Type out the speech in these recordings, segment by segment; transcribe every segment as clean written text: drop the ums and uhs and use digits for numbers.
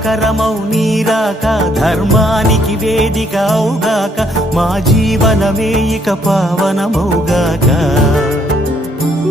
మంగళకరమౌ నీరాక ధర్మానికి వేదిక అవుగాక మా జీవనమే ఇక పావనమౌగాక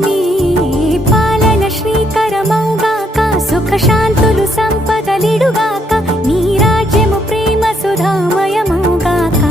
నీ పాలన శ్రీకరమౌగాక సుఖ శాంతులు సంపదలిడుగాక నీ రాజ్యము ప్రేమ సుధామయమౌగాక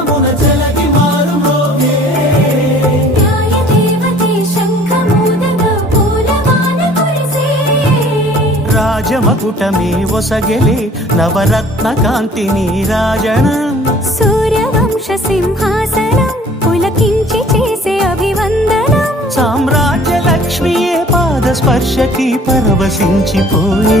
రాజమకుటమే ఒసగెలే నవరత్న కాంతి నీరాజనం సూర్యవంశ సింహాసనం పులకించి చేసే అభివందనం సామ్రాజ్య లక్ష్మియే పాద స్పర్శకి పరవశించిపోయే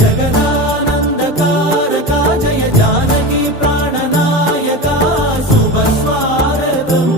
జగదానందకారక జయ జానకి ప్రాణనాయక శుభ స్వాగతం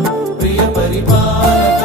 ప్రియ పరిపాలక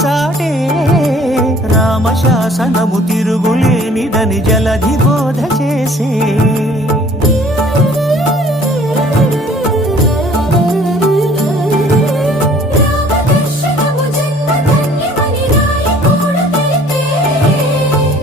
చాటే రామశాసనము తిరుగులేనిదని జలధి బోధ చేసే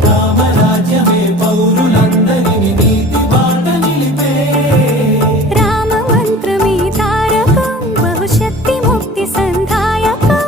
రామరాజ్యమే పౌరులందరినీ నీతి బాట నిలిపే రామ మంత్రమే తారకం బహుశక్తి ముక్తి సంధాయకం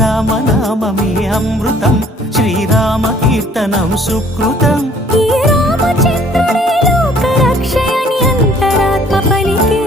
రామనామమే అమృతం శ్రీరామ కీర్తనం సుకృతం ఈ రామచంద్రుడే లోక రక్షయని అంతరాత్మ పలికే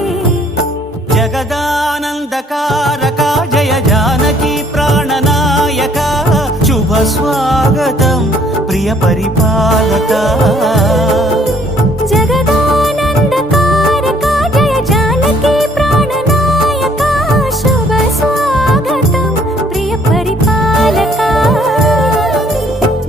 జగదానందకారక జయ జానకి ప్రాణనాయక శుభ స్వాగతం ప్రియ పరిపాలక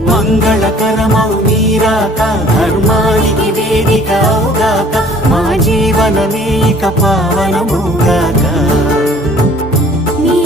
మంగళకరమౌ నీరాక ధర్మానికి వేదిక అవుగాక మా జీవనమే ఇక పావనమౌగాక నీ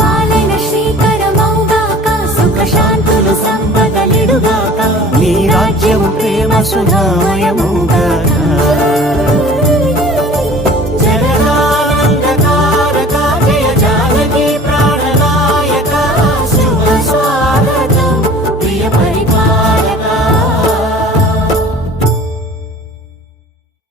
పాలన శ్రీకరమౌగాక సుఖ శాంతులు సంపదలిడుగాక నీ రాజ్యము ప్రేమ సుధామయమౌగాక